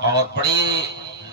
اور بڑی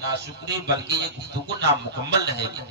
ناشکری بلکہ یہ گفتگو نامکمل رہے گی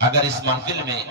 اگر اس محفل میں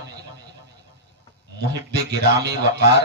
محب گرامی وقار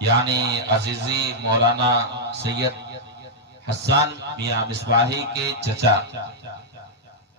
یعنی عزیزی مولانا سید حسان میاں مصباحی کے چچا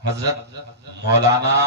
حضرت مولانا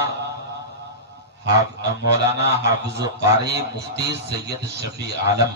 حافظ و قاری مفتی سید شفیع عالم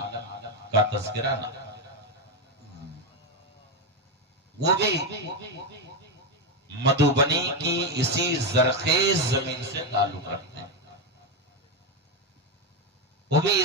کا تذکرہ نہ، وہ بھی مدھوبنی کی اسی زرخیز زمین سے تعلق رکھتے ہیں، وہ بھی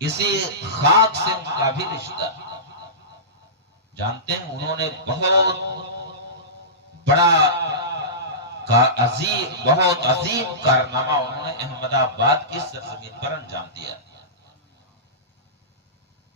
اسی خاک سے ان کا بھی رشتہ جانتے ہیں۔ انہوں نے بہت بڑا بہت عظیم کارنامہ انہوں نے احمد آباد کی سرزمین پر انجام دیا۔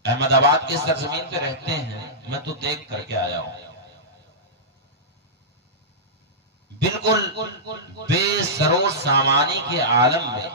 احمد آباد کی سرزمین پہ رہتے ہیں، میں تو دیکھ کر کے آیا ہوں، بالکل بے سرو سامانی کے عالم میں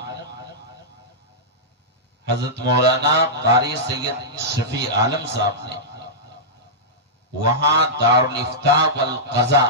حضرت مولانا قاری سید شفیع عالم صاحب نے وہاں دارالافتاء والقضاء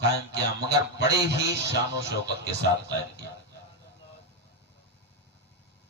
قائم کیا، مگر بڑے ہی شان و شوکت کے ساتھ قائم کیا۔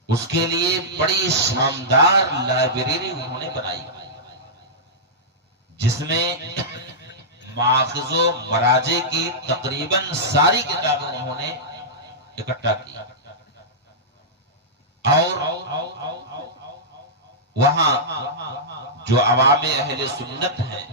اس کے لیے بڑی شاندار لائبریری انہوں نے بنائی جس میں ماخذ و مراجع کی تقریباً ساری کتابیں انہوں نے اکٹھا کی، اور وہاں جو عوام اہل سنت ہیں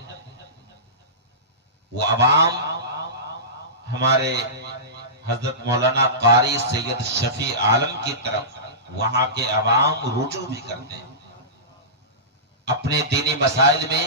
وہ عوام ہمارے حضرت مولانا قاری سید شفیع عالم کی طرف وہاں کے عوام رجوع بھی کرتے ہیں، اپنے دینی مسائل میں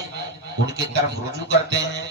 ان کی طرف رجوع کرتے ہیں،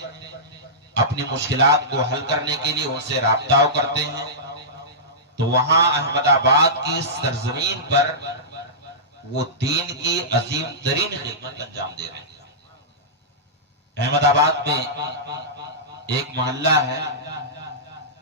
اپنی مشکلات کو حل کرنے کے لیے ان سے رابطہ کرتے ہیں۔ تو وہاں احمد آباد کی سرزمین پر وہ دین کی عظیم ترین خدمت انجام دے رہے ہیں۔ احمد آباد میں ایک محلہ ہے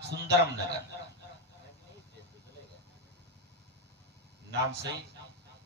سندرم نگر، نام صحیح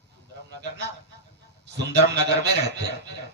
سندرم نگر نا، سندرم نگر میں رہتے ہیں۔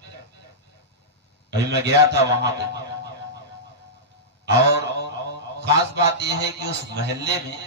ابھی میں گیا تھا وہاں پہ، اور خاص بات یہ ہے کہ اس محلے میں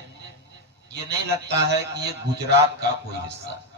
یہ نہیں لگتا ہے کہ یہ گجرات کا کوئی حصہ ہے۔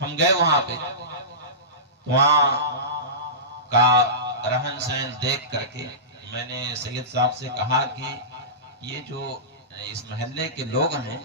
ہم گئے وہاں پہ، وہاں کا رہن سہن دیکھ کر کے میں نے سید صاحب سے کہا کہ یہ جو اس محلے کے لوگ ہیں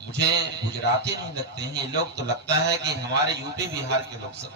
مجھے گجراتی نہیں لگتے ہیں، یہ لوگ تو لگتا ہے کہ ہمارے یو پی بہار کے لوگ سب۔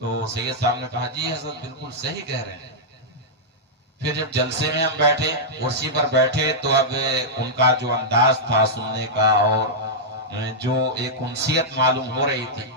تو سید صاحب نے کہا جی حضرت بالکل صحیح کہہ رہے ہیں۔ پھر جب جلسے میں ہم بیٹھے، کرسی پر بیٹھے، تو اب ان کا جو انداز تھا سننے کا اور جو ایک انسیت معلوم ہو رہی تھی،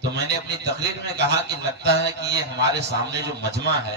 تو میں نے اپنی تقریر میں کہا کہ لگتا ہے کہ یہ ہمارے سامنے جو مجمع ہے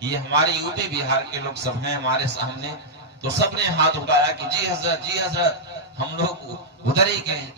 یہ ہمارے یو پی بہار کے لوگ سب ہیں ہمارے سامنے۔ تو سب نے ہاتھ اٹھایا کہ جی حضرت ہم لوگ ادھر ہی کے ہیں۔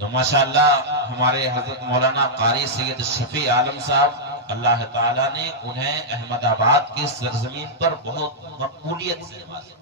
تو ماشاءاللہ ہمارے حضرت مولانا قاری سید شفیع عالم صاحب، اللہ تعالیٰ نے انہیں احمد آباد کی سرزمین پر بہت مقبولیت سے نوازا۔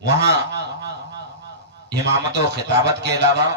وہاں امامت و خطابت کے علاوہ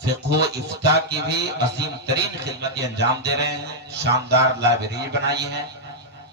فقہ و افتاء کی بھی عظیم ترین خدمتیں انجام دے رہے ہیں، شاندار لائبریری بنائی ہے۔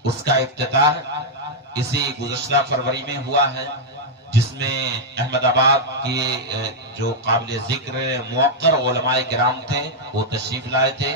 اس کا افتتاح اسی گزشتہ فروری میں ہوا ہے، جس میں احمد آباد کی جو قابل ذکر موقر علماء کرام تھے وہ تشریف لائے تھے،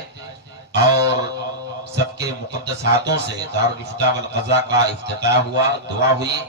اور سب کے مقدس ہاتھوں سے دارالافتاء والقضاء کا افتتاح ہوا، دعا ہوئی،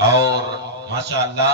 اور ماشاءاللہ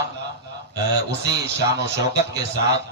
اسی شان و شوکت کے ساتھ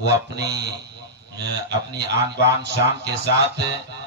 وہ اپنی آن بان شان کے ساتھ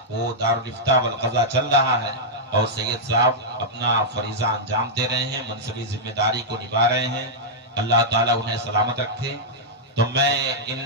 وہ دارالافتاء والقضاء چل رہا ہے، اور سید صاحب اپنا فریضہ انجام دے رہے ہیں، منصبی ذمہ داری کو نبھا رہے ہیں۔ اللہ تعالیٰ انہیں سلامت رکھے۔ تو میں ان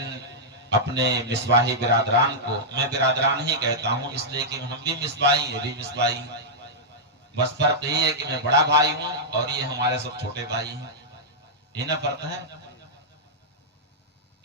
اپنے مصباحی برادران کو، میں برادران ہی کہتا ہوں اس لیے کہ ہم بھی مصباحی، یہ بھی مصباحی، بس فرق یہی ہے کہ میں بڑا بھائی ہوں اور یہ ہمارے سب چھوٹے بھائی ہیں، یہ نہ فرق ہے۔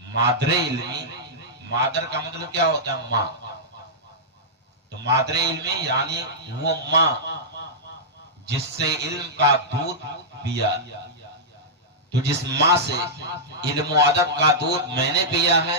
مادر علمی، مادر کا مطلب کیا ہوتا ہے؟ ماں۔ تو مادر علمی یعنی وہ ماں جس سے علم کا دودھ پیا، تو جس ماں سے علم و ادب کا دودھ میں نے پیا ہے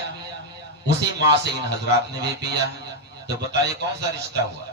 اسی ماں سے ان حضرات نے بھی پیا ہے. تو بتائیے کون سا رشتہ ہوا؟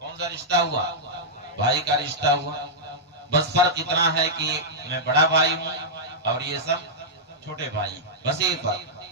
کون سا رشتہ ہوا؟ بھائی کا رشتہ ہوا. بس فرق اتنا ہے کہ میں بڑا بھائی ہوں اور یہ سب چھوٹے بھائی، بس یہی فرق.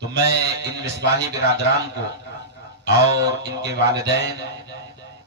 تو میں ان مصباحی برادران کو اور ان کے والدین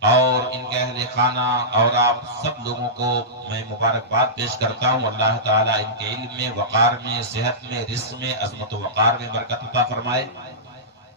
اور ان کے اہل خانہ اور آپ سب لوگوں کو میں مبارکباد پیش کرتا ہوں. اللہ تعالیٰ ان کے علم میں، وقار میں، صحت میں، رزق میں، عظمت و وقار میں برکت عطا فرمائے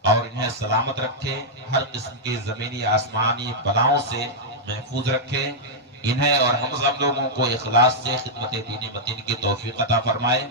اور انہیں سلامت رکھے، ہر قسم کے زمینی آسمانی بلاؤں سے محفوظ رکھے. انہیں اور ہم سب لوگوں کو اخلاص سے خدمت دین متین کی توفیق عطا فرمائے.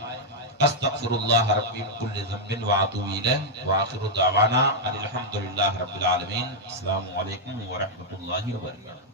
استغفر اللہ ربی من کل ذنب واتوب الیہ وآخر دعوانا ان الحمد للہ رب العالمین. السلام علیکم ورحمۃ اللہ وبرکاتہ.